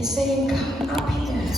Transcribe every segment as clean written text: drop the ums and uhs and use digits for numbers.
He's saying, come up here.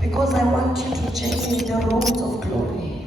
Because I want you to journey in the roads of glory.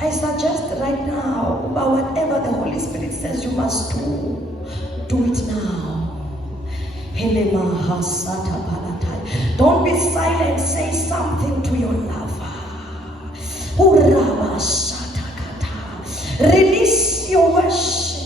I suggest right now, but whatever the Holy Spirit says you must do it now. Don't be silent, say something to your lover. Release your worship.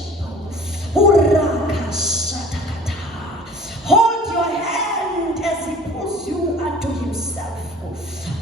Hold your hand as he pulls you unto himself.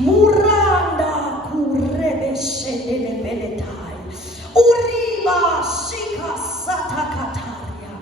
Muranda kurebeshedele beletai. Uriba shika satakataria.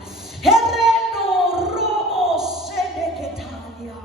Hereno robo sedeketaria.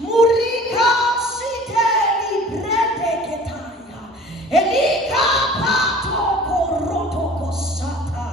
Murika siteli bredeketaya. Elika pato koroto kosata.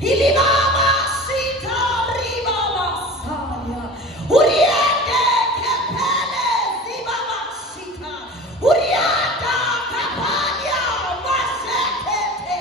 Ilimama sita riba masaya. Uriende kepele zibama sita. Urianda kapanya masekete.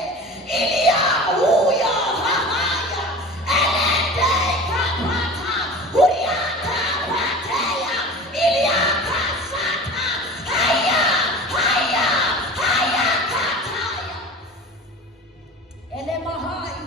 Ilia uya hahaya. Elende kapata. Urianda pateya. Ilia kasata. Haya, haya, haya kataya. Ele mahai.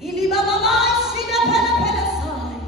Ili baba mai sina pele pele saya.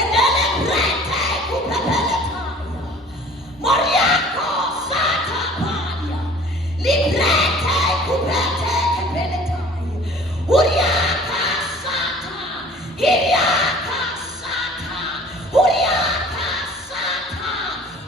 Endele prete kupepele taya. Moriako sata panya. Librete kupete kepele taya. Uriaka sata. Iriaka sata. Uriaka sata.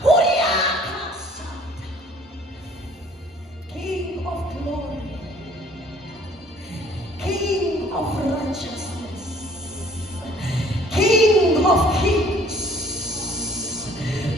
Uriaka sata. King of glory. King of righteousness, King of kings,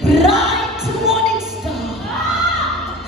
bright morning star,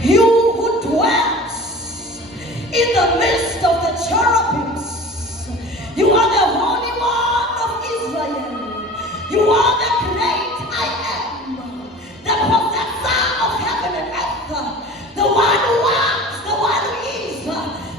you who dwells in the midst of the cherubims, you are the Holy One of Israel, you are the great I am, the possessor of heaven and earth, the one who was, the one who is,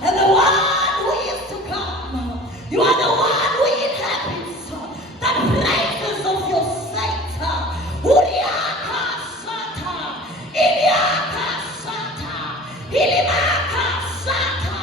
and the one who is to come. You are the one who inhabits the praises of your saints. Uriaka sata, Iliaka sata, Ilimaka sata,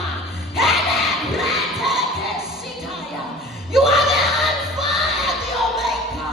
Hele brete sitaya. You are the Alpha and the Omega,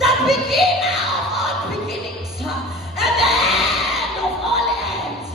the beginner of all beginnings and the end of all ends.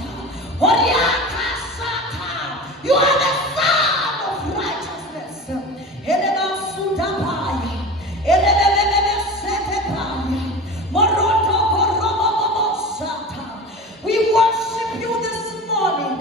Uriaka sata, you are the Son of righteousness. Elena sutapaya, elebebebe setepaya, moroto korobobobo sata. We worship you this morning.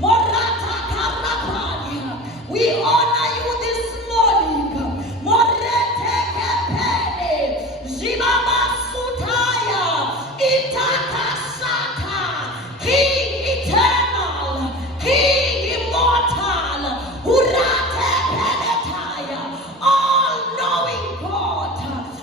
Morata karapaya. We honor you this morning. Morete kepene, zimama sutaya, itaka sata. King eternal, King immortal, urate penetaya, all-knowing God,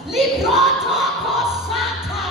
libroto kosata,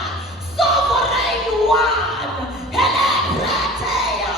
sovereign one, eleprateya,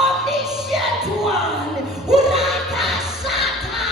omniscient one, uraka sata,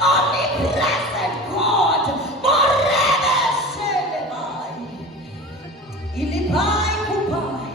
omnipresent God, morede selebai, ilipai kupai,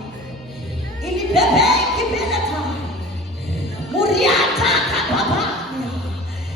ilipepei kipeletai, muriata kapapanya,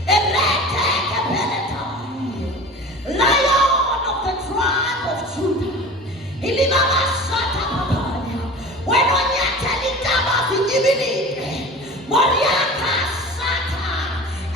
elete kepeletai, Lion of the tribe of Judah, ilimama sata papanya, wenonyete litama vijibini, moriaka sata,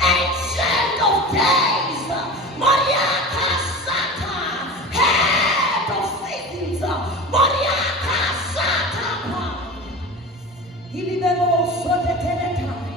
ancient of days, moriaka sata, head of seasons, moriaka sata pa. Ilibemo sote tenetai,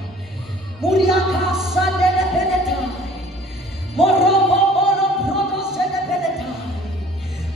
muriaka sandele penetai, morobo moro proto sede penetai,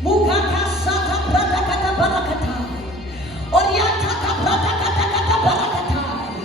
mukaka sata prata kata barakatai, oriata kaprata kata kata barakatai,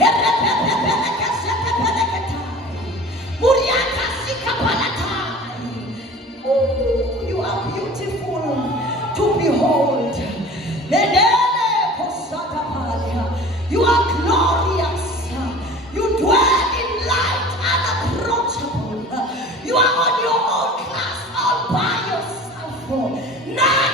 hele pepe pele kesete pele ketai, muriaka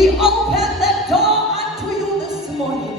We open the door unto you this morning.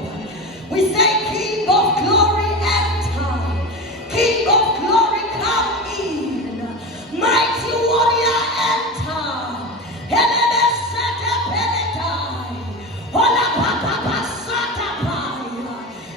We say, King of glory, enter. King of glory, come in. Mighty warrior, enter.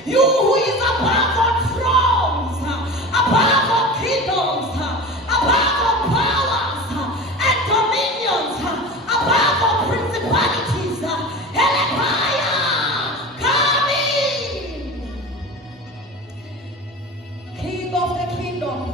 You who is above all thrones, above all kingdoms, above all powers and dominions, above all principalities, come in. King of the kingdom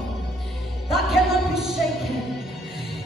that cannot be shaken,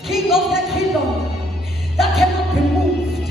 King of the kingdom that cannot be moved.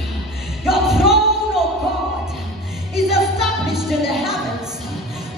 Your throne, oh God, is established in the heavens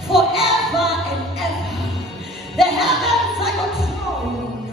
forever and ever. The heavens are your throne.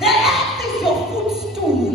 The earth is your footstool.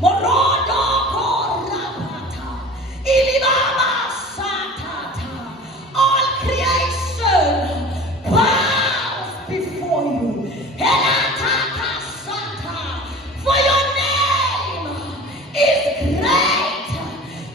Morodo korapata. Ilibaba satata. All creation bows before you. Helataka sata. For your name is great.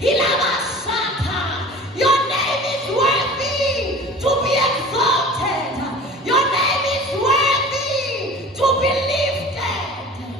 Hilabasata. Your name is worthy to be exalted. Your name is worthy to be lifted.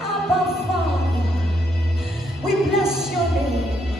Abba Father, we bless your name,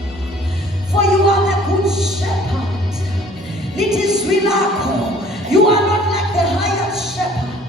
for you are the good shepherd. It is miracle. You are not like the hired shepherd.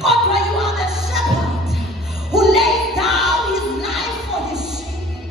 God, you are the shepherd who lays down his life for his sheep.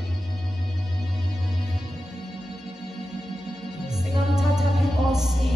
Singamthatha inkosi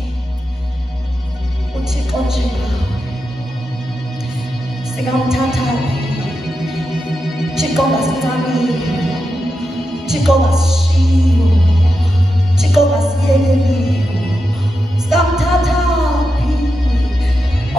uThixo njengam. Singamthatha Thixo ngasingamile, Thixo ngasishiyo, Thixo ngasiyekeliyo. Singamthatha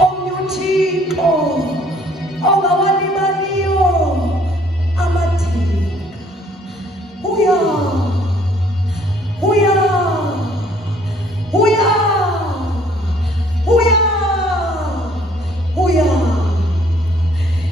omnye uThixo ongawalibaliyo amadinga. Uya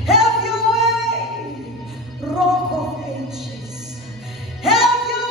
have your way, Rock of Ages. Have your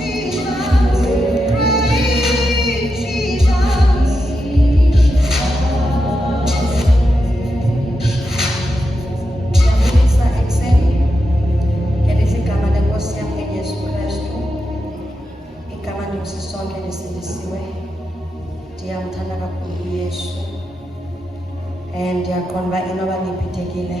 khona ba inoba ngiphitekile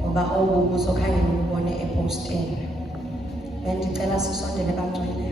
ngoba obu buzokhangela ukubone eposteni. Bendicela sisondele bangcwele.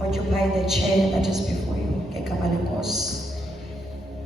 Occupy the chair that is before you. Ngegama lenkosi.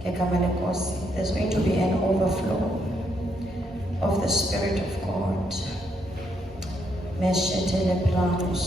Ngegama lenkosi. There's going to be an overflow of the Spirit of God. Meshetele pranos.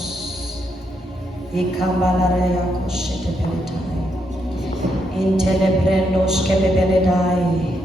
Ikambalare yakoshete peletai. Intele prendos kebebeledai.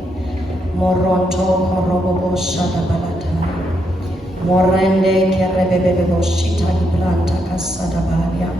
Moronto korobobo shadabalatai. Morende kerebebebe boshita libranta kasadabalia.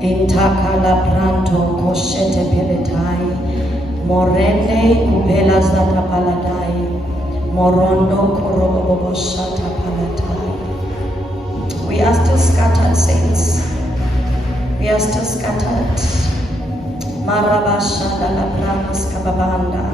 Intaka la pranto koshete peletai. Morende kubela zadabaladai. Morondo korobobo shata palatai. We are still scattered, saints. We are still scattered. Marabashada la branas kababanda.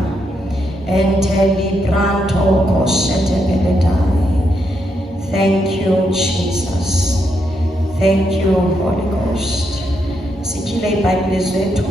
Enteli branto koshete peletai. Thank you, Jesus. Thank you, Holy Ghost. Sikile iBhayibheli zethu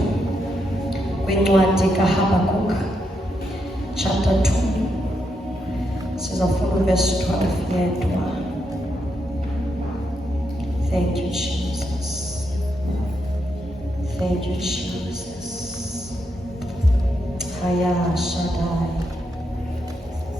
kwincwadi kaHabakuk chapter 2 sizafunda verse 12 yedwa. Thank you, Jesus. Thank you, Jesus. Haya Shaddai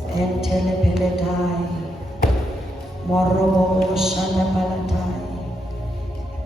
Entele Peledai Morobo Shada Palatai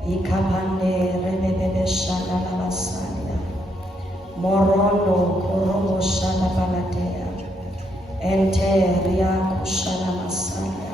Ikapande Rebebe Shada Lavasalia Morondo Korobo Shada Palatea Ente Riaku Shada Masalia.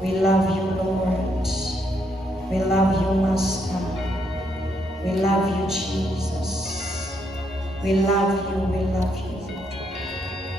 We love you, Lord. We love you, Master. We love you, Jesus. We love you, we love you.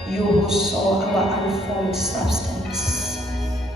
You who saw our unformed substance.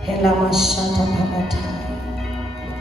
Helamashata Pavatai,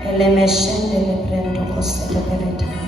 Elemeshende Lebrendo Costele Peretai,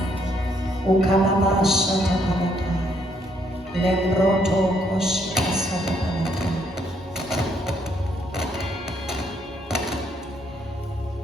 Ukababa Shata Pavatai, Lembroto Koshika Sata Pavatai.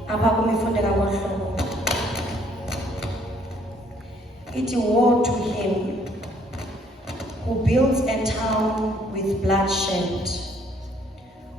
Apa kumifundela ngohlobo. Iti woe to him who builds a town with bloodshed,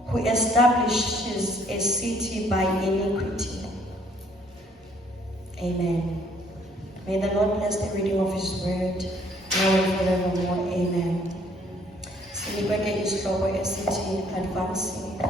who establishes a city by iniquity. Amen. May the Lord bless the reading of His word, now and forevermore. Amen. Sinibeke isihloko esithi advancing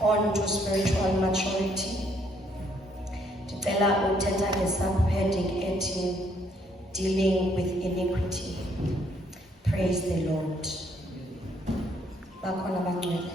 on to spiritual maturity. Ndicela uthetha nge-subheading ethi dealing with iniquity. Praise the Lord. Bakhona bangcwele.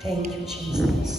Thank you, Jesus.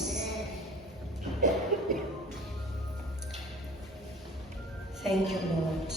Thank you, Lord.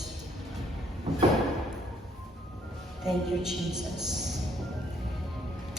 Thank you, Jesus.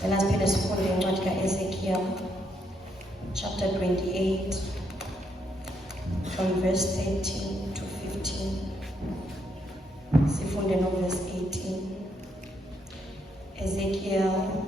And let's be this morning in what Ezekiel chapter 28 from verse 13 to 15. Sifunde no verse 18. Ezekiel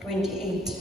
28.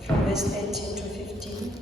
From verse 13 to 15.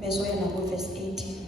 Bezoya na verse 18.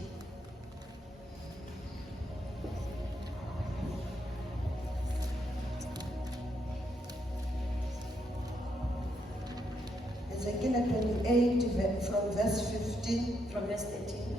Ezekiel 28 from verse 15. From verse 13.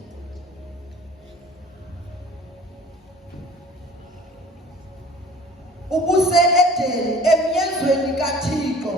Ubuse Edeni emyenzweni kaThixo,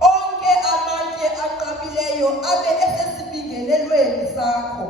onke amatye aqabileyo abe esesibingelelweni sakho.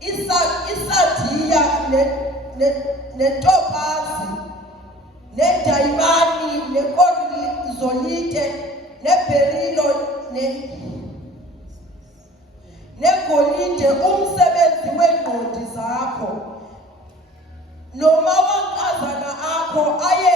Isadiya netopazi, nedayimani, nekorizolite, neberilo, negolide, umsebenzi weengqondi zakho. Noma wankazana akho aye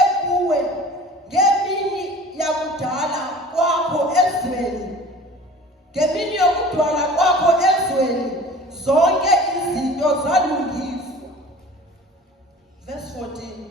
ekuwe ngemini yakudala kwakho ezweni. Ngemini yokudala kwakho ezweni zonke izinto zalungiswa. Verse 14.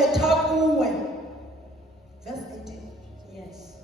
ukugqwetha kuwe. Verse 18. Yes.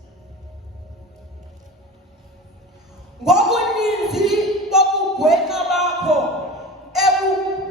Ngobuninzi bobugwena bakho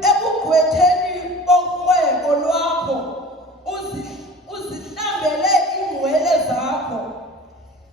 ebugwetheni borhwebo lwakho uzihlambele iingcwele zakho,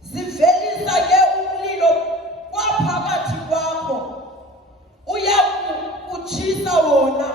zivelisa ke umlilo kwaphakathi kwakho, uyakutshisa wona,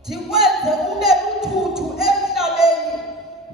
ndikwenze ube luthuthu emhlabeni,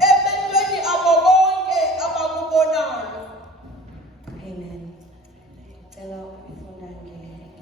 emehlweni abo bonke abakubonayo. Amen. Cela ukufunda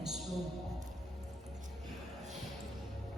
ngesilungu.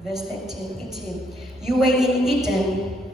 Verse 13, 18. You were in Eden,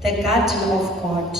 the garden of God.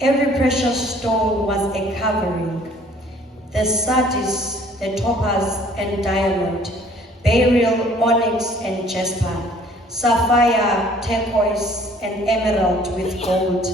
Every precious stone was a covering. The sardius, the topaz and diamond, beryl, onyx and jasper, sapphire, turquoise and emerald with gold.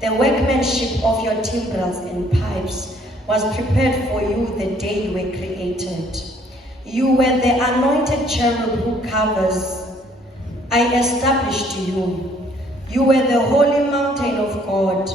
The workmanship of your timbrels and pipes was prepared for you the day you were created. You were the anointed cherub who covers. I established you. You were the holy mountain of God.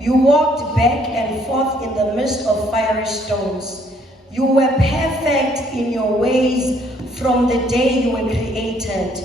You walked back and forth in the midst of fiery stones. You were perfect in your ways from the day you were created,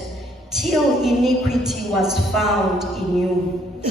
till iniquity was found in you.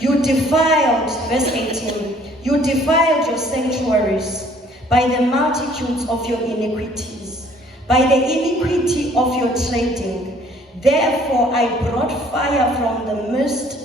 You defiled, verse 18, you defiled your sanctuaries by the multitudes of your iniquities, by the iniquity of your trading. Therefore I brought fire from the mist,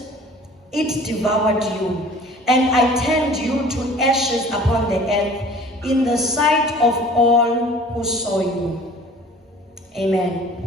it devoured you, and I turned you to ashes upon the earth in the sight of all who saw you. Amen.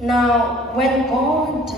Now, when God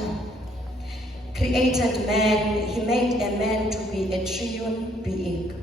created man, he made a man to be a triune being.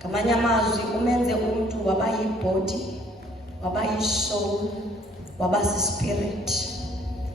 Ngamanye amazwi umenze umuntu waba yi-body, waba yi-soul, waba si-spirit.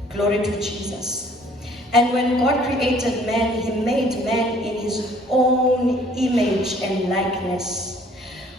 Glory to Jesus. And when God created man, he made man in his own image and likeness.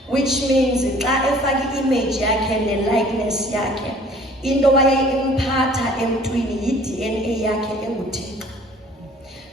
Which means, xa efaka image yakhe ne-likeness yakhe, into wayeyimphatha emntwini yi-DNA yakhe enguThixo.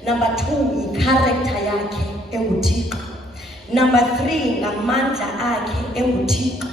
Number 2, yi-character yakhe enguThixo. Number 3, ngamandla akhe enguThixo.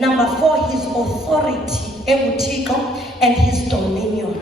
Number 4, his authority enguThixo and his dominion.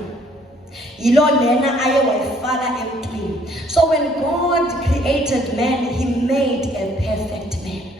Yilo lena aye wayifaka emntwini. So when God created man, he made a perfect man.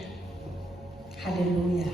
Hallelujah.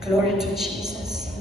Glory to Jesus.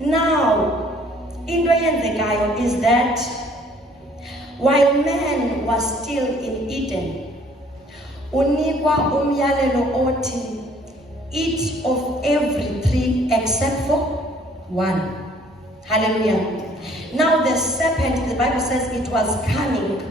Now, into eyenzekayo is that while man was still in Eden, unikwa umyalelo othi, eat of every tree except for one. Hallelujah. Now the serpent, the Bible says it was cunning.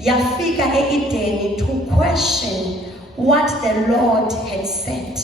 Yafika e-Eden to question what the Lord had said.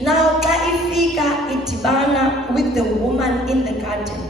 Now, xa ifika idibana with the woman in the garden,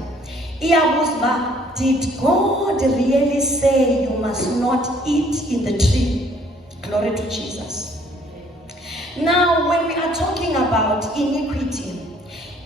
iyabuza, did God really say you must not eat in the tree? Glory to Jesus. Now, when we are talking about iniquity,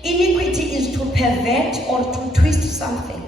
iniquity is to pervert or to twist something.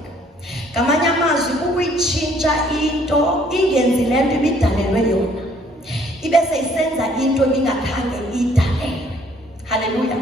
Ngamanye amazwi ukuyitshintsha into ingenzile nto ibidalelwe yona, ibe seyisenza into ingakhange idalelwe. Hallelujah.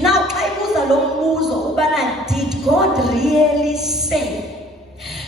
Now, xa ibuza lo mbuzo ubana, did God really say?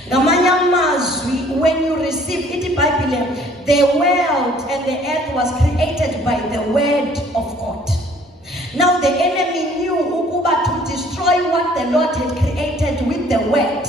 Ngamanye amazwi, when you receive it, Bible, the world and the earth was created by the word of God. Now the enemy knew ukuba to destroy what the Lord had created with the word,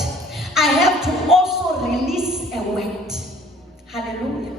I have to also release a word. Hallelujah.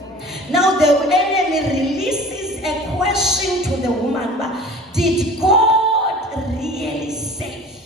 Now the enemy releases a question to the woman, did God really say?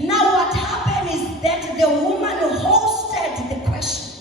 Now what happened is that the woman hosted the question.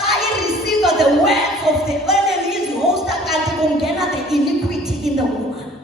I received the words of the enemy's hosted and ungena the iniquity in the woman.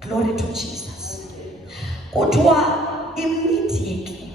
Glory to Jesus. Kutwa immediately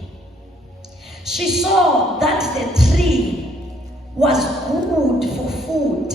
she saw that the tree was good for food,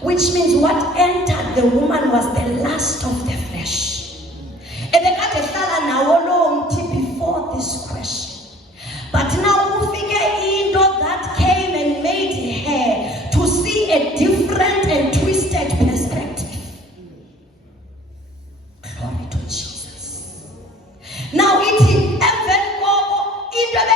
which means what entered the woman was the last of the flesh. Before this question. But now we figure into that came and made her to see a different and twisted perspective. Glory to Jesus. Now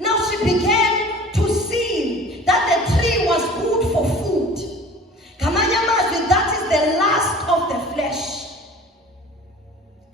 now she began to see that the tree was good for food. That is the last of the flesh.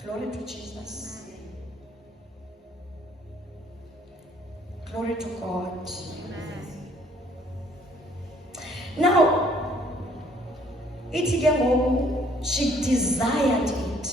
Glory to Jesus. Glory to God. Now, she desired it.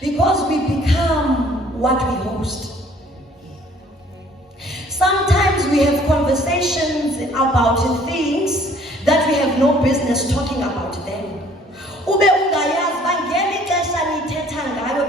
Because we become what we host. Sometimes we have conversations about things that we have no business talking about them.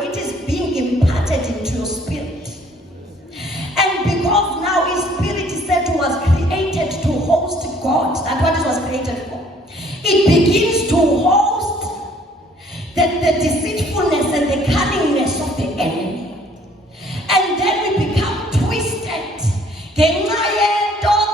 It is being imparted into your spirit. And because now his spirit is said was created to host God, that's what it was created for. It begins to host the deceitfulness and the cunningness of the enemy. And then we become twisted.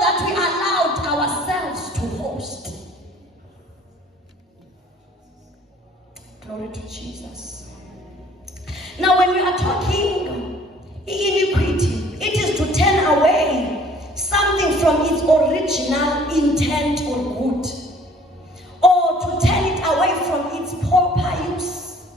That we allowed ourselves to host. Glory to Jesus. Now when we are talking iniquity, it is to turn away something from its original intent or good, or to turn it away from its proper use.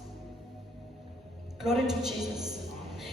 Glory to Jesus.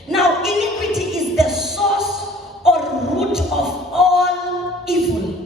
Now iniquity is the source or root of all evil.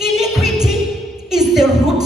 Iniquity is the root,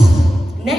ne?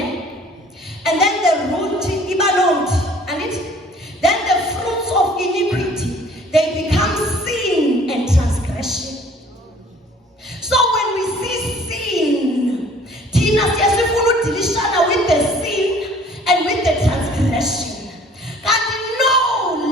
And then the root ibalond, and then the fruits of iniquity, they become sin and transgression. So when we see sin, Tina says we follow dilishana with the sin and with the transgression. And no,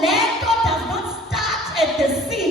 leto does not start at the sin.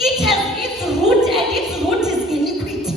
It has its root, and its root is iniquity.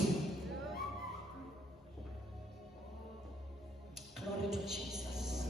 Glory to Jesus.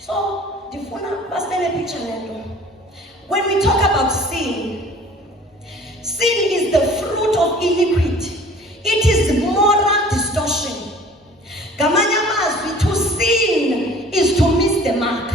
So, when we talk about sin, sin is the fruit of iniquity. It is moral distortion. To sin is to miss the mark.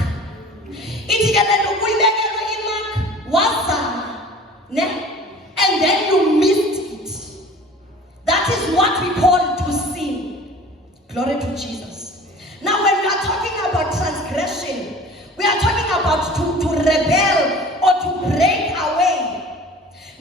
And then you missed it. That is what we call to sin. Glory to Jesus. Now when we are talking about transgression, we are talking about to rebel or to break away.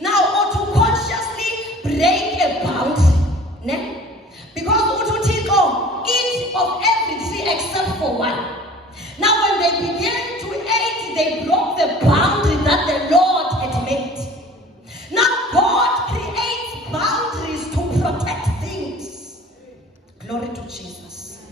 Now, or to consciously break a boundary. Because Ututiko eat of every tree except for one. Now when they began to eat, they broke the boundary that the Lord had made. Now God creates boundaries to protect things. Glory to Jesus.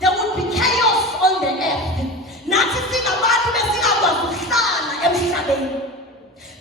There would be chaos on the earth.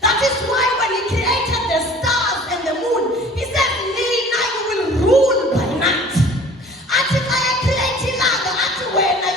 That is why when he created the stars and the moon, he said, Nina, you will rule by night.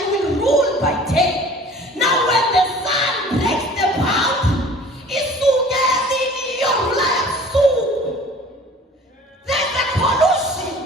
You will rule by day. Now when the sun breaks the boundary, there's a pollution.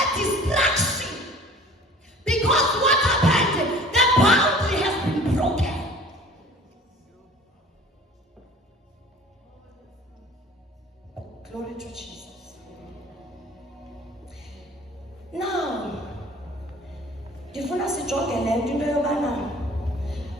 A distraction. Because what happened? The boundary has been broken. Glory to Jesus. Now,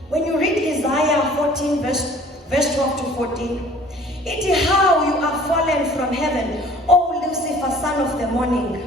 when you read Isaiah 14 verse 12 to 14, it is how you are fallen from heaven, O Lucifer, son of the morning.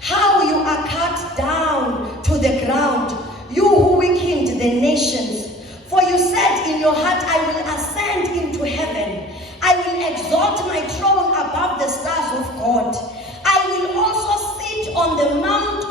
How you are cut down to the ground, you who weakened the nations. For you said in your heart, I will ascend into heaven. I will exalt my throne above the stars of God. I will also sit on the mount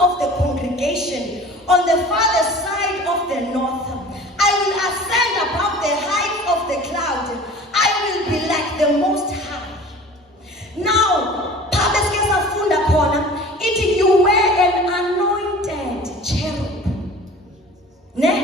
on the farther side of the north. I will ascend above the height of the cloud. I will be like the Most High. Now, Pabes Kesafunda Kona, it you were an anointed cherub. Ne?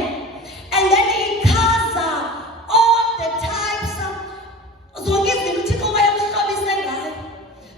And then he cast all the types of so give the little way of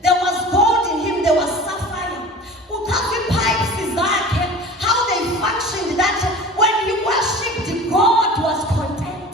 there was gold in him, there was sapphire. Utafi pipes is like how they functioned, that when he worshipped, God was content.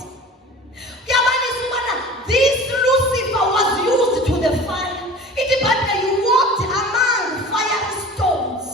This Lucifer was used to the fire. It meant you walked among fire stones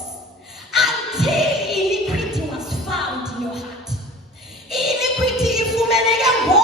until iniquity was found in your heart. Iniquity, if you may go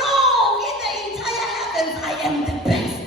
no, in the entire heavens I am the best.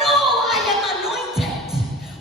No, I am anointed.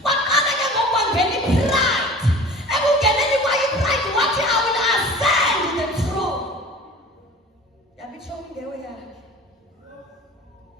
What other than one very pride? I will get anybody pride. What I will ascend the throne.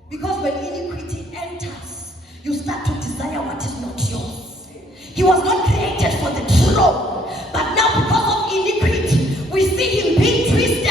Because when iniquity enters, you start to desire what is not yours. He was not created for the throne, but now because of iniquity, we see him being twisted,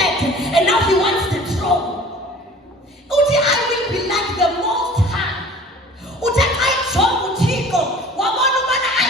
and now he wants the throne. Uti, I will be like the Most High. Uti, I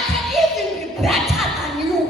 can even be better than you.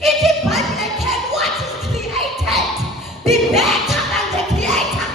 It is like what is created be better than the Creator.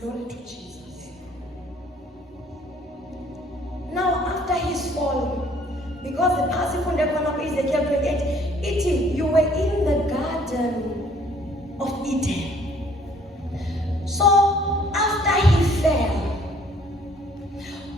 Glory to Jesus. Now, after his fall, because the passage from the corner of Ezekiel 28, you were in the Garden of Eden. So, after he fell,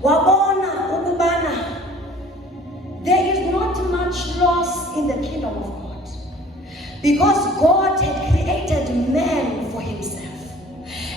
wabona ukubana, there is not much loss in the kingdom of God, because God had created man for himself.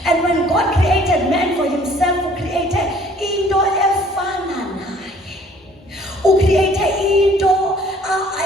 And when God created man for himself, who created into efana naye, who created into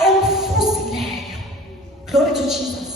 emfusileyo. Glory to Jesus.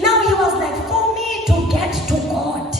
Now he was like, for me to get to God,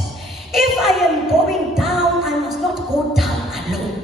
if I am going down, I must not go down alone.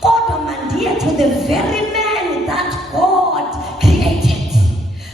God mandia to the very man that God created.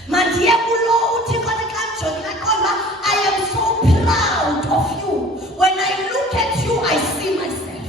Mandia kulo uti I am so proud of you. When I look at you, I see myself.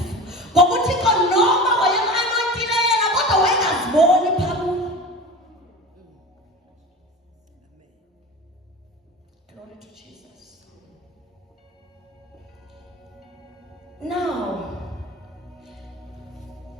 Glory to Jesus. Now,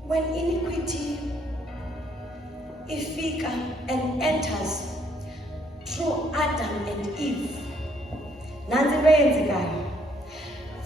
when iniquity ifika and enters through Adam and Eve,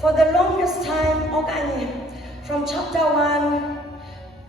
for the longest time, from chapter 1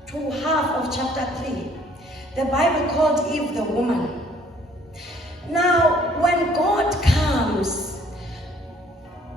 to half of chapter 3, the Bible called Eve the woman. Now, when God comes,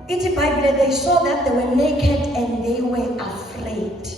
in the Bible, they saw that they were naked and they were afraid.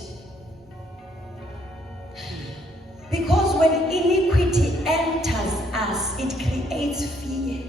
Because when iniquity enters us, it creates fear.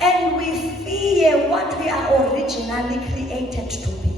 And we fear what we are originally created to be.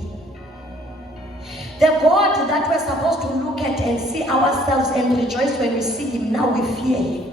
The God that we're supposed to look at and see ourselves and rejoice when we see him, now we fear him.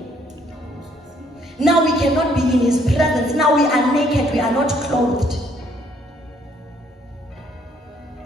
Now we cannot be in his presence. Now we are naked, we are not clothed.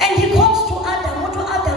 And he calls to Adam, what to Adam?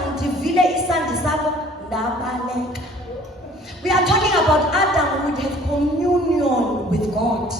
We are talking about Adam who would have communion with God.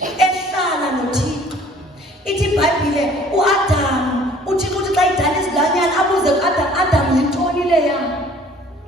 Ehlala noThixo. Ithi iBhayibhile uAdam uThixo uthi xa idala izilwanyana abuze uAdam yintoni leya?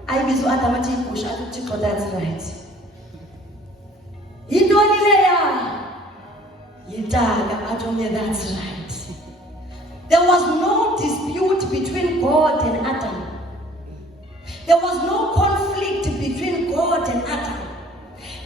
Ayibizwa uAdam athi igusha athi uThixo, that's right. Yintoni leya? Yintaka athi omnye, that's right. There was no dispute between God and Adam. There was no conflict between God and Adam.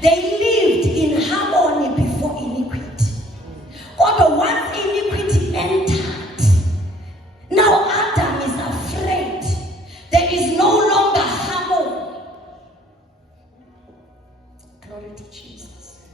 They lived in harmony before iniquity. Although once iniquity entered, now Adam is afraid. There is no longer harmony. Glory to Jesus.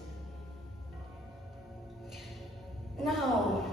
Now,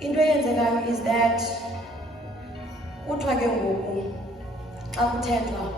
into eyenzekayo is that kuthiwa ke ngoku xa kuthethwa,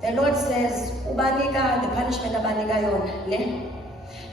the Lord says ubanika the punishment abanika yona, ne?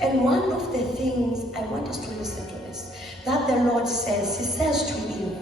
And one of the things I want us to listen to this, that the Lord says, he says to Eve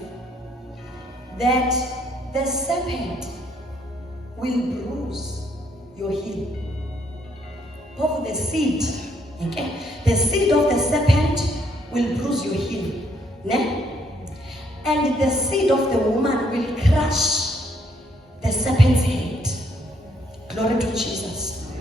that the serpent will bruise your heel. Of the seed, okay? The seed of the serpent will bruise your heel, ne? And the seed of the woman will crush the serpent's head. Glory to Jesus.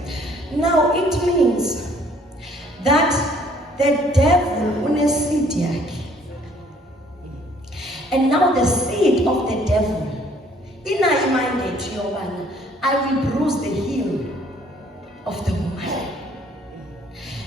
Now it means that the devil une seed yakhe. And now the seed of the devil inayo mandate yobana I will bruise the heel of the woman.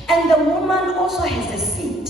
And the woman also has a seed.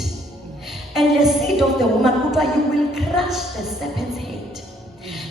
And the seed of the woman, you will crush the serpent's head.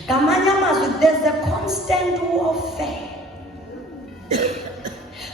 There's a constant warfare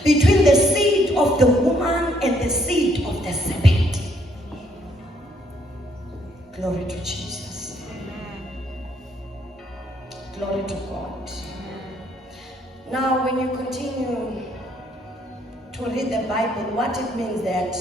between the seed of the woman and the seed of the serpent. Glory to Jesus. Glory to God. Now, when you continue to read the Bible, what it means that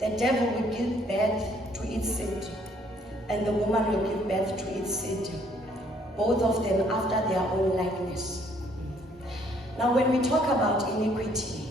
the devil will give birth to its seed, and the woman will give birth to its seed, both of them after their own likeness. Now, when we talk about iniquity,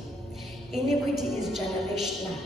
iniquity is generational,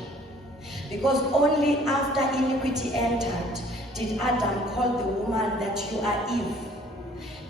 because only after iniquity entered did Adam call the woman that you are Eve,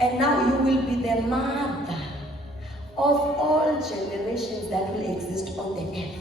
and now you will be the mother of all generations that will exist on the earth,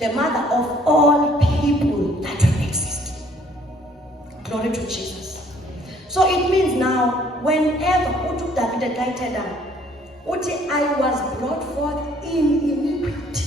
the mother of all people that will exist. Glory to Jesus. So it means now, whenever David guided them, I was brought forth in iniquity.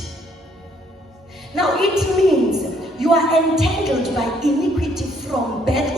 Now it means you are entangled by iniquity from birth.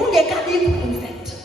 In fact,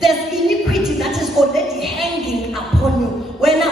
there's iniquity that is already hanging upon you. When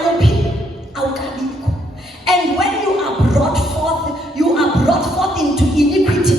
and when you are brought forth into iniquity,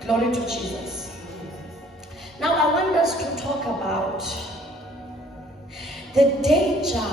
glory to Jesus. Now I want us to talk about the danger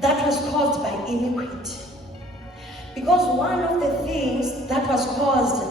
that was caused by iniquity. Because one of the things that was caused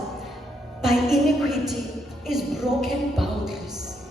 by iniquity is broken boundaries.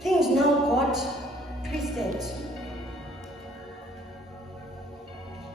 Things now got twisted.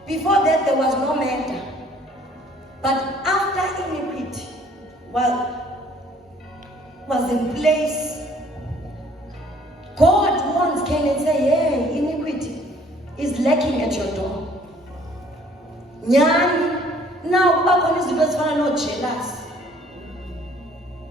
Before that, there was no murder. But after iniquity was in place, God once came and said, hey, iniquity is lacking at your door. Nyani. Now, no jealous.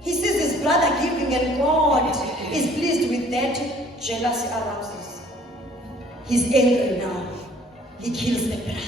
He sees his brother giving and God is pleased with that. Jealousy arouses. He's angry now. He kills the brother.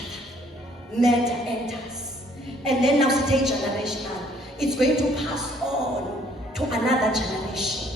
Murder enters. And then now stage generational. It's going to pass on to another generation.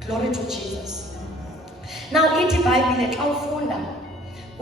Glory to Jesus. Now, in the Bible,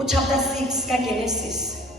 chapter 6, Genesis,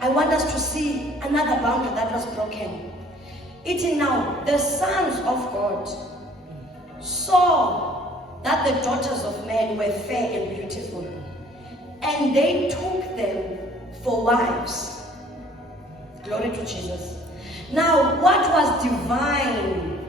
I want us to see another boundary that was broken. It now, the sons of God saw that the daughters of men were fair and beautiful, and they took them for wives. Glory to Jesus. Now, what was divine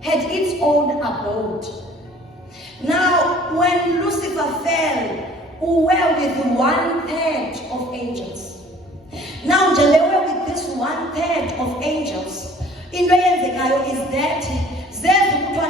had its own abode. Now, when Lucifer fell, who were with 1/3 of angels. Now, Jalewa with this 1/3 of angels, in the is that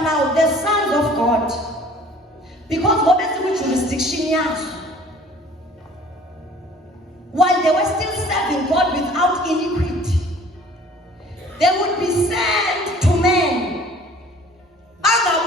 now the sons of God, because what is the jurisdiction yes, while they were still serving God without iniquity, they would be sent to men.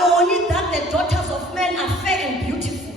Only that the daughters of men are fair and beautiful.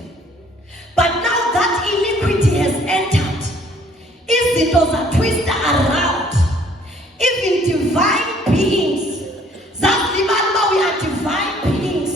But now that iniquity has entered, if the doors are twisted around, even divine beings, that we are divine beings,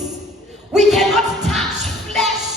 we cannot touch flesh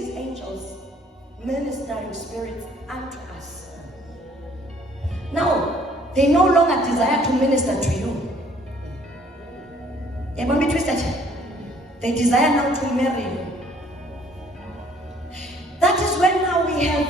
his angels ministering spirits unto us. Now, they no longer desire to minister to you. They desire now to marry you. That is when now we have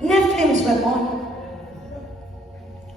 Nephilims were born.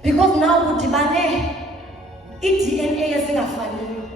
Because now kudibane i-DNA ezingafaniyo.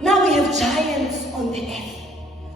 Now we have giants on the earth.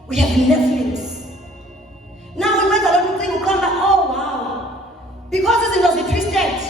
We have Nephilims. Now we went a lot of things, oh wow. Because izinto zi-twisted.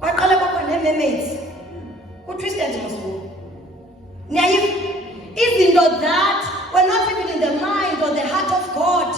Kwaqala kwakho nee-mermaids. Ku-twisted mos. Izinto that were not even in the mind or the heart of God.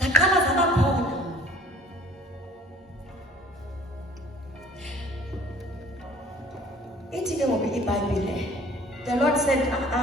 Zaqala zabakhona. Ithi ke ngoku iBhayibhile. The Lord said, I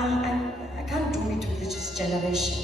can't do it with this generation.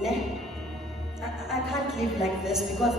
I can't live like this because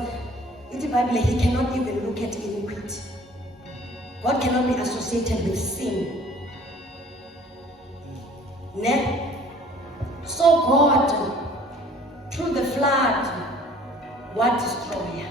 in the Bible, He cannot even look at iniquity. God cannot be associated with sin. So God, through the flood, what destroy?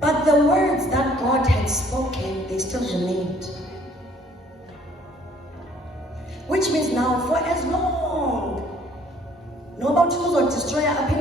But the words that God had spoken, they still remained. Which means now, for as long, nobody will destroy, I will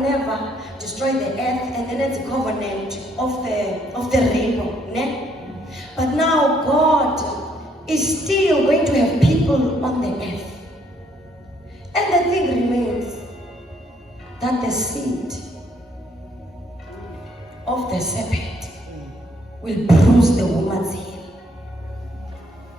never destroy the earth, and then it's a covenant of the rainbow. But now God is still going to have people on the earth. And the thing remains that the seed of the serpent will bruise the woman's heel.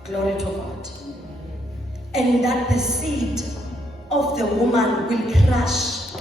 Glory to God. And that the seed of the woman will crush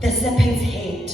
the serpent's head.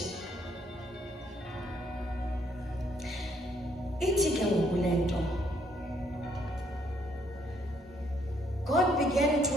God began to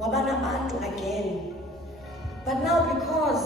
wabana bantu again. But now because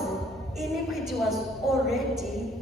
iniquity was already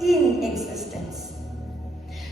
in existence.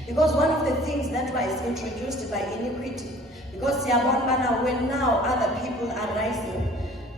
Because one of the things that was introduced by iniquity, because when now other people are rising,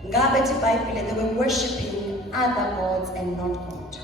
they were worshipping other gods and not God.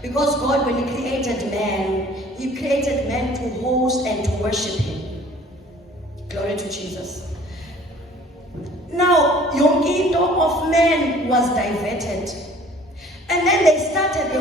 Because God, when He created man to host and to worship Him. Glory to Jesus. Now, yonke of men was diverted. And then they started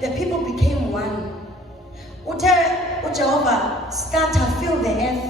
the people became one. Jehovah scatter, fill the earth.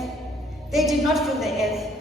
They did not fill the earth.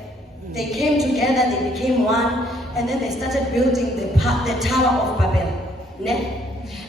They came together, they became one, and then they started building the Tower of Babel.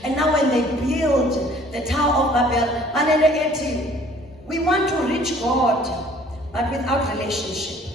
And now when they build the Tower of Babel, we want to reach God, but without relationship.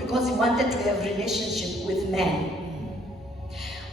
Because He wanted to have relationship with man.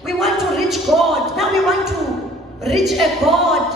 We want to reach God. Now we want to reach a God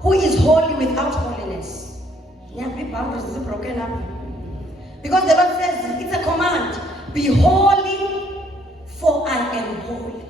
who is holy without holiness. Boundaries is broken up. Because the Lord says it's a command. Be holy, for I am holy.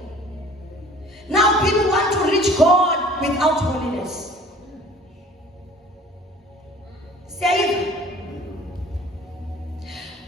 Now people want to reach God without holiness. Say,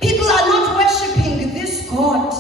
people are not worshipping this God.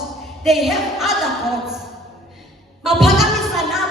They have other gods.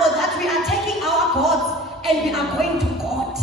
That we are taking our gods and we are going to God.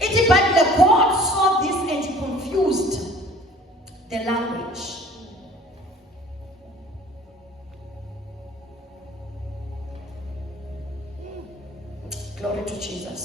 It is but the God saw this and He confused the language. Glory to Jesus.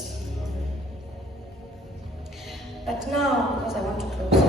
But now, because I want to close,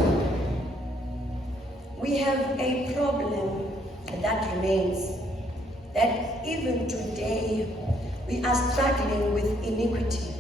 we have a problem that remains. That even today we are struggling with iniquity.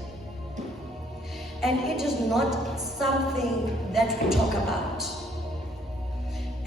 And it is not something that we talk about.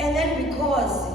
And then because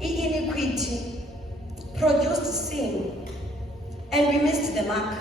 iniquity produced sin and we missed the mark.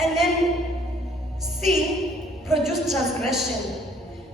And then sin produced transgression.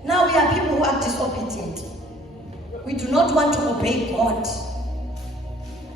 Now we are people who are disobedient. We do not want to obey God.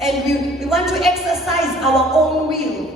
And we want to exercise our own will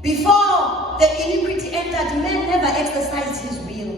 before the iniquity entered, man never exercised his will.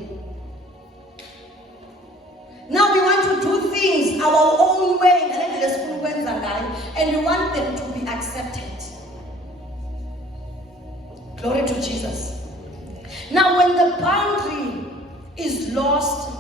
Now we want to do things our own way, and we want them to be accepted. Glory to Jesus. Now when the boundary is lost,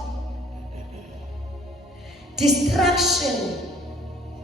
destruction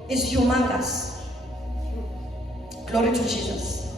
is humongous. Glory to Jesus.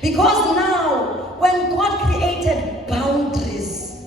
Because now, when God created boundaries,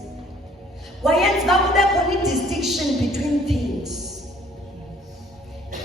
wayenza distinction between things.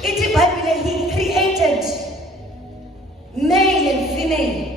Ithi Bible, he created male and female.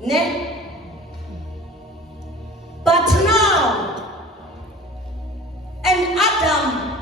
Ne? But now, and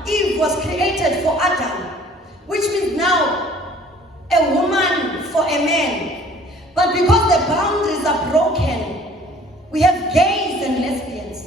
Eve was created for Adam, which means now a woman for a man. But because the boundaries are broken, we have gays and lesbians.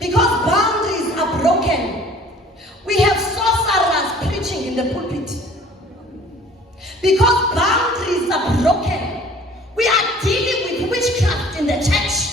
Because boundaries are broken, we have sorcerers preaching in the pulpit. Because boundaries are broken, we are dealing with witchcraft in the church.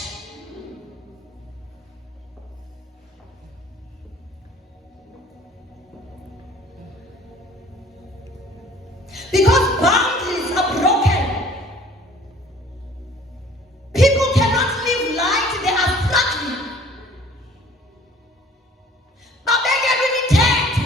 Because boundaries are broken, people cannot live light, they are struggling. But they get really tagged.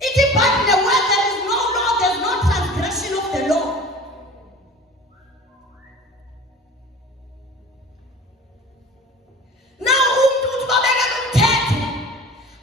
It is part in the world, there is no law, there is no transgression of the law. Now, who to beg and tagged?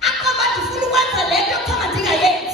I come back to full ones and let you come and dig a yet.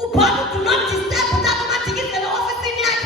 Upon do not disturb that automatic in the office in yet.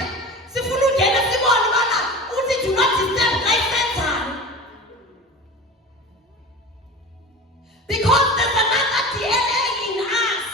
Sifunu Jena Simon Mana, Uti do not disturb life center. Because there's another DNA in us.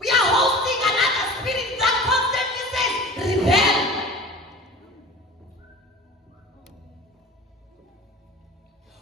We are hosting another spirit that constantly says, rebel.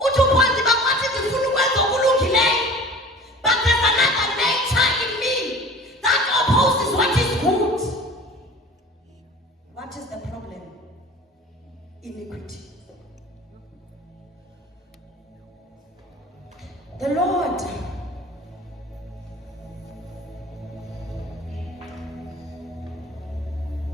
Utupondi bakwati zifunu wenzo kulungile. But there's another nature in me that opposes what is good. What is the problem? Iniquity. The Lord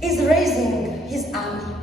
is raising his army.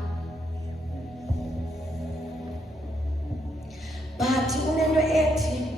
But unendo ethi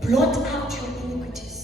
blot out your iniquities.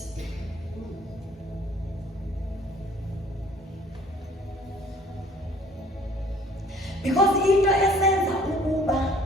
Because into esenza ukuba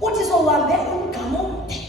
uthi sohambe umgama omde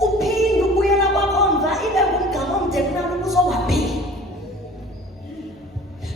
uphinde ubuyela kwakhomva ibe ngumgama omde kunalo kuzohambile.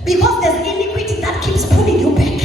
Because there's iniquity that keeps pulling you back.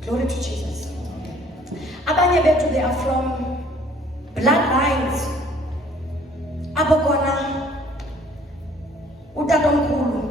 Glory to Jesus. Abanye bethu, they are from bloodlines. Abokona utatomkhulu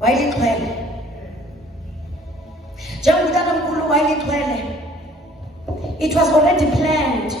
wayelixhwele. Njengoba utatomkhulu wayelixhwele, it was already planned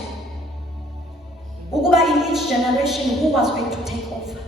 ukuba in each generation who was going to take over.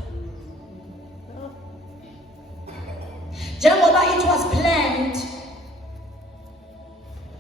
Njengoba it was planned,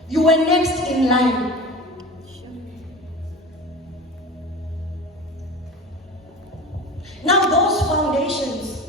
you were next in line. Now those foundations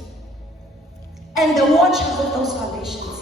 and the watchers of those foundations,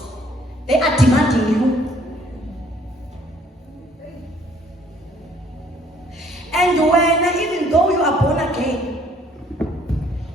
they are demanding you. And when, even though you are born again,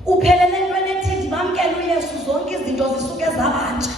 uphelele entweni ethi ndibamkele uYesu zonke izinto zisuke zabatsha.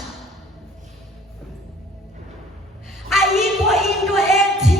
Ayikho into ethi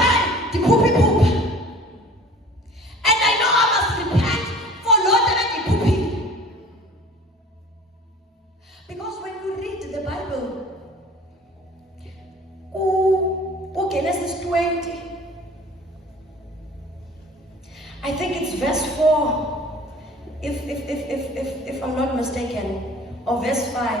if I'm not mistaken, or verse 5.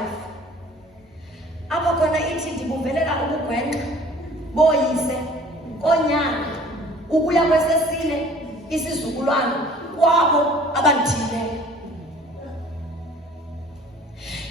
Apha khona ithi ndibuvelela ubugwenxa boyise konyana ukuya kwesesine isizukulwana kwabo abandithileyo.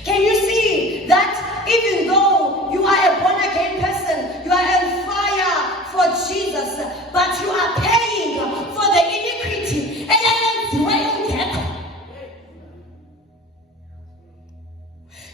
Can you see that even though you are a born-again person, you are on fire for Jesus, but you are paying for the iniquity eyenziwe ingekho?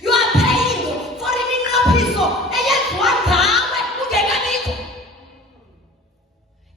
You are paying for iminqophiso eyenziwa ngawe ungekabikho.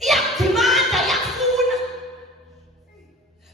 Iyakudimanda, iyakufuna,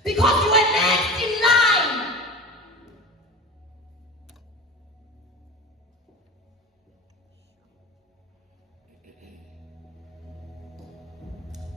because you were next in line.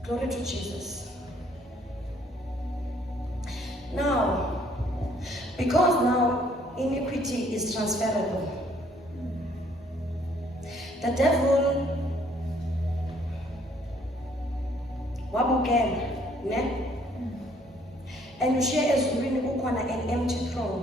Glory to Jesus. Now, because now iniquity is transferable, the devil wabukela, ne? And you share ezulwini kukhona an empty throne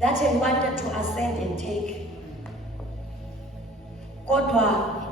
that he wanted to ascend and take. Kodwa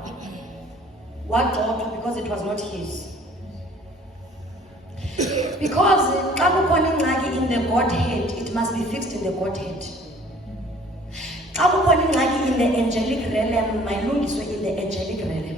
wagxothwa because it was not his. Because xa kukhona ingxaki in the Godhead, it must be fixed in the Godhead. Xa kukhona ingxaki in the angelic realm, mayilungiswe in the angelic realm.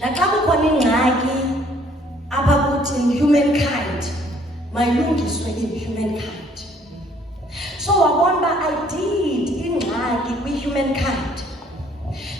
Naxa kukhona ingxaki apha kuthi in humankind, mayilungiswe in humankind. So wabona uba I did ingxaki kwi-humankind.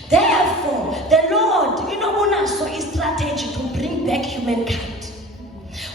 Therefore, the Lord, inobunaso strategy to bring back humankind.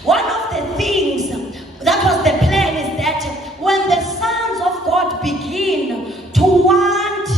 One of the things that was the plan is that when the sons of God begin to want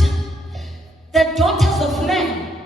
the daughters of men,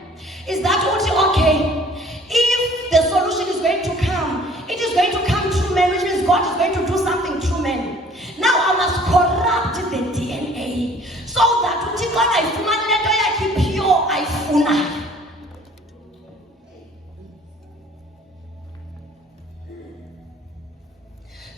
is that okay, if the solution is going to come, it is going to come through men, which means God is going to do something through men. Now I must corrupt the DNA so that uThixo ayifumani lento yakhe pure ayifunayo.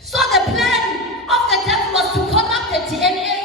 So the plan of the devil was to corrupt the DNA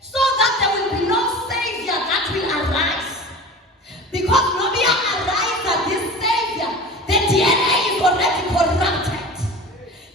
so that there will be no savior that will arise. Because nobody arrives at this savior, the DNA is already corrupted.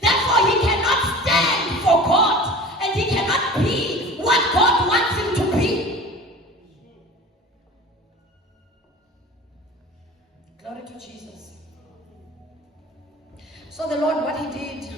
Therefore he cannot stand for God and he cannot be what God wants him to be. Glory to Jesus. So the Lord, what he did,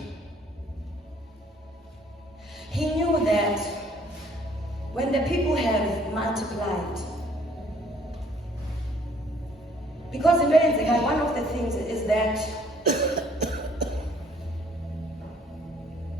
he knew that when the people have multiplied, because in one of the things is that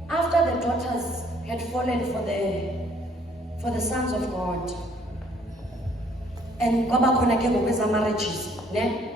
after the daughters had fallen for the sons of God, and kwaba khona ke ngokweza marriages, ne?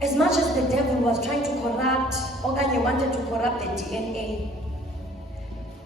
As much as the devil was trying to corrupt, okanye wanted to corrupt the DNA,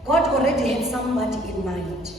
God already had somebody in mind.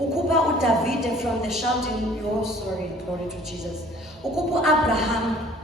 Ukupa David from the shouting, your story, glory to Jesus. Ukupa Abraham,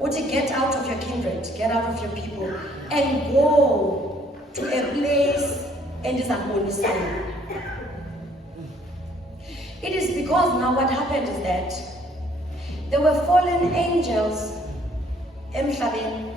uti get out of your kindred, get out of your people, and go to a place and is a sign. It is because now what happened is that there were fallen angels emhlabeni,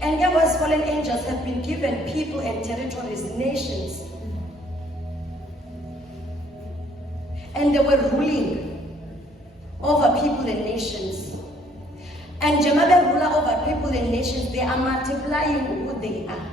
and those fallen angels have been given people and territories, nations, and they were ruling over people and nations. And Jemabe ruler over people and nations, they are multiplying who they are.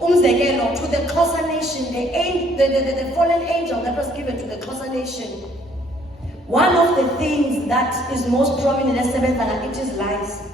Umzekelo, to the closer nation, the fallen angel that was given to the closer nation, one of the things that is most prominent in it is lies.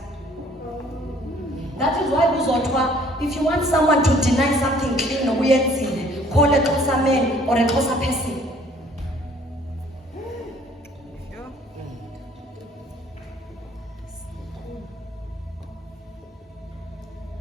That is why if you want someone to deny something clean or weird, call a closer man or a closer person.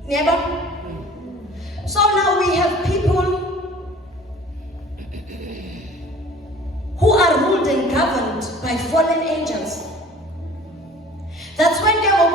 Never. So now we have people who are ruled and governed by fallen angels. That's when they were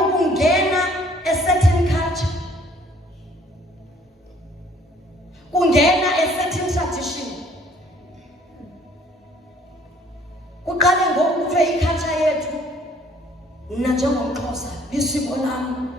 sam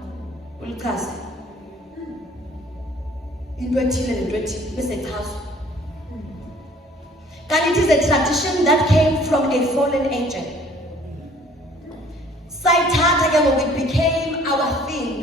ulichaze into ethile nento ethile bese chazwa. Kanti it is a tradition that came from a fallen angel. Sayithatha ke ngoku, it became our thing.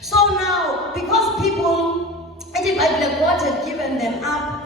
So now, because people, I think God had given them up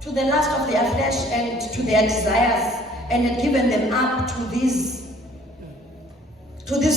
to the lust of their flesh and to their desires, and had given them up to these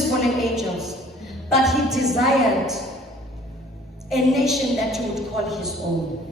fallen angels. But he desired a nation that he would call his own.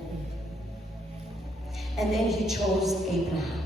And then he chose Abraham.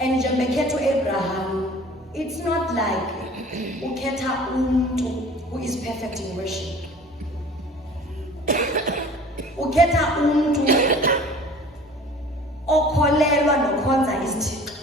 And Jembekhetu Abraham, it's not like ukhetha umuntu who is perfect in worship. Ukhetha umuntu okholelwa nokhonza isithixo.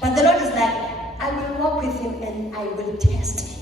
But the Lord is like, I will walk with him and I will test him.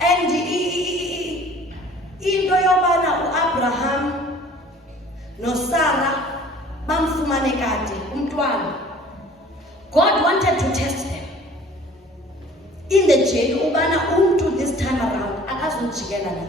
And into yobana uAbraham noSarah bamfumane kade umntwana, God wanted to test them in the jail ubana umntu this time around akazujikela na.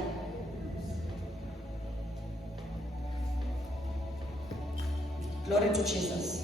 Glory to Jesus.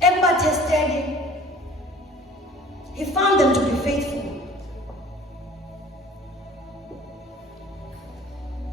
Emba tested, he found them to be faithful.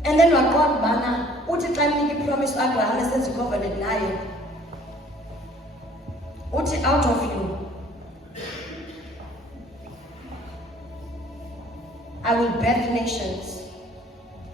And then what God bana uthi xa mnike promise Abraham esenza covenant naye uthi out of you I will birth nations.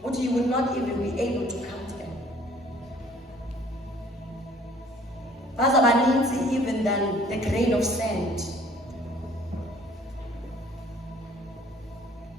Uthi you will not even be able to count them. Bazabaninzi even than the grain of sand.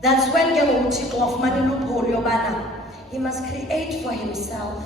That's when ke uThixo wafumana loophole yobana he must create for himself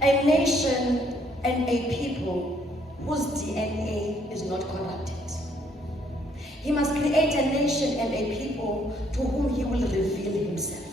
a nation and a people whose DNA is not corrupted. He must create a nation and a people to whom he will reveal himself.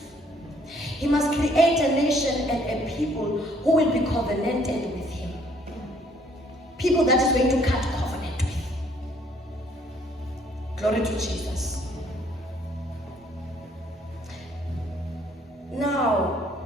He must create a nation and a people who will be covenanted with him. People that is going to cut covenant with. Glory to Jesus. Now,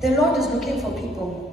the Lord is looking for people.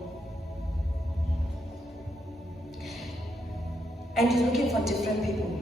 And he's looking for different people.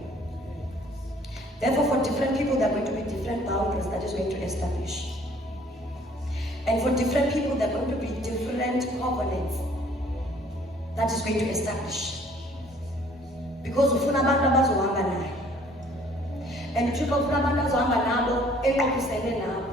Therefore, for different people, there are going to be different boundaries that he's going to establish. And for different people, there are going to be different covenants that he's going to establish. Because ufuna abantu abazohamba naye. And uThixo ufuna abantu abazohamba nabo enqophisene nabo.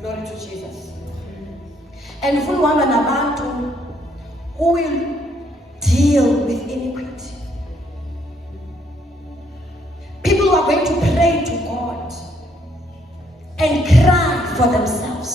Glory to Jesus. And ufuna uhamba nabantu who will deal with iniquity. People who are going to pray to God and cry for themselves.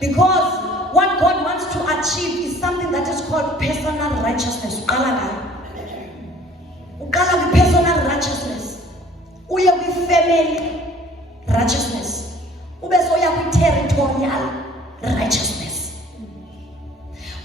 Because what God wants to achieve is something that is called personal righteousness. Ukala personal righteousness. Uya family righteousness. Ubeso uya territorial righteousness.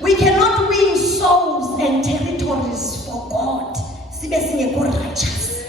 We cannot win souls and territories for God. Righteous.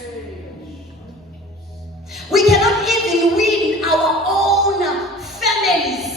We cannot even win our own families.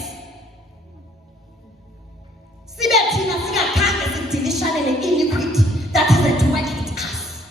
Iniquity that is at work with us.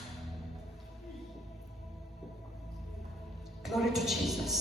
Glory to Jesus.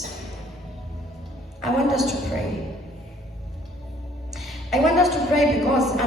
I want us to pray. I want us to pray because I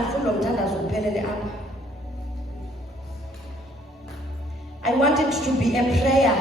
want it to be a prayer,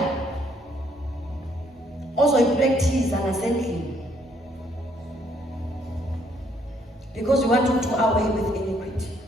also a practice and assembly, because we want to do away with iniquity.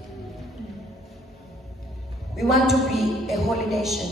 We want to be a holy nation.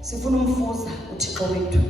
Sifuna umfuza uThixo wethu.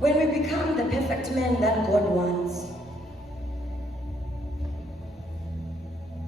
When we become the perfect man that God wants,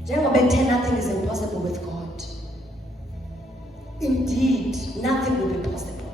nothing is impossible with God. indeed nothing will be possible.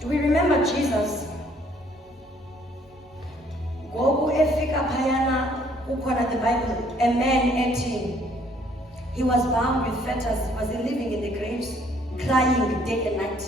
Do we remember Jesus? Goku efika phayana ukhona the Bible, a man 18. He was bound with fetters, he was living in the graves, crying day and night.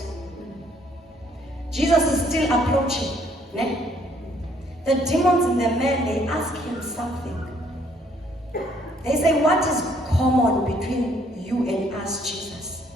Jesus is still approaching. Ne? The demons in the man, they ask him something. They say, what is common between you and us, Jesus?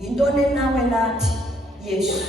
Yintoni nawe nathi, Yesu?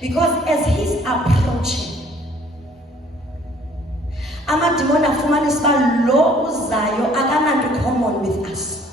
Because as he's approaching, amadimoni afumanisa uba lo uzayo akananto common with us.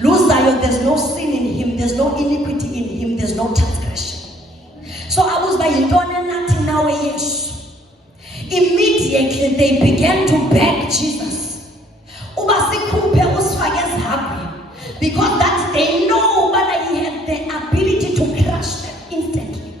Lo uzayo, there's no sin in him, there's no iniquity in him, there's no transgression. So abuza yintoni nathi nawe Yesu? Immediately they began to beg Jesus, uba sikhuphe usifake ezihagwini, because that they know that he had the ability to crush them instantly.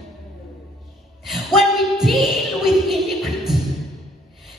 When we deal with iniquity,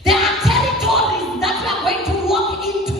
there are territories that we are going to walk into,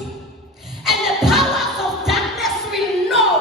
and the powers of darkness will know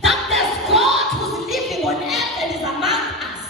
that there's God who's living on earth and is among us,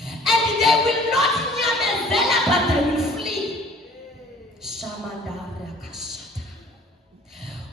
and they will not nyamezela, but they will flee. Shamadara kasata.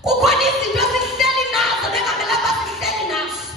Kukhona izinto esihleli nazo nengamelanga sihleli nazo.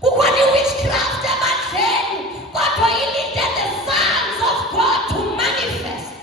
Kukhona witchcraft emadleni, kodwa ilinde the sons of God to manifest.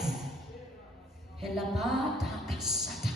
Helabata kasata.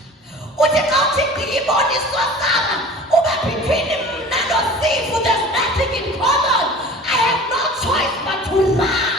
Uthi xa uthi ngiyiboniswa Sara, uba between mna noSifu there's nothing in common. I have no choice but to run.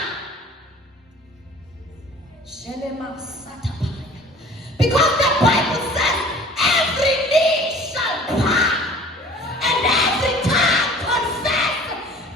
Because the Bible says every knee shall bow and every tongue confess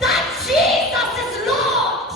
that Jesus is Lord.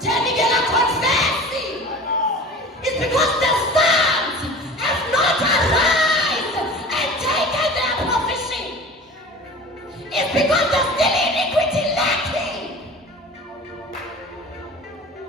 Telling confessing. It's because the sons have not arisen and taken their position. It's because there's still iniquity lacking.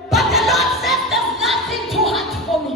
But the Lord says there's nothing too hard for me.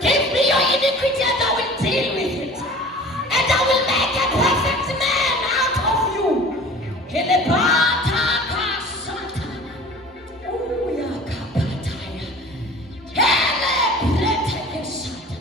Give me your iniquity and I will deal with it. And I will make a perfect man out of you. Helebata kasata. Uya kapataya. Helebrete kesata.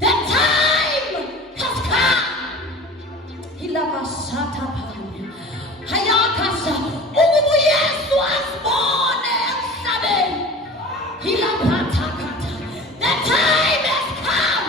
The time has come. Hilabasata panya. Hayakasa. Ubu Yesu asbone emhlabeni. Hilapata kata. The time has come.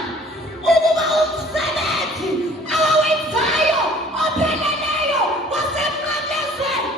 Ukuba umsebenzi awenzayo opheleleyo wasemnqamlezweni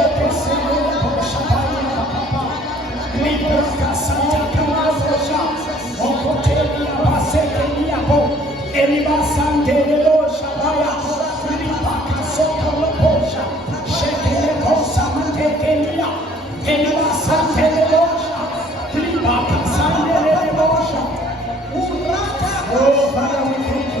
Oh, Father, we thank you.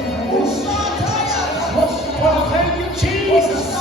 Oh, thank you, Jesus.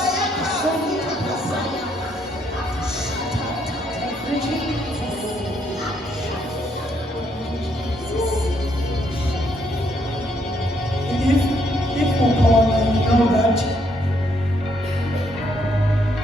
If you call and you know that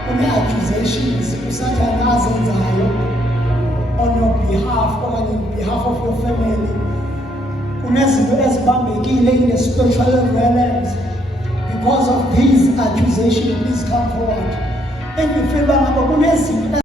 when the accusations on your behalf or on behalf of your family, in the spiritual realms, because of these accusations, please come forward. And you feel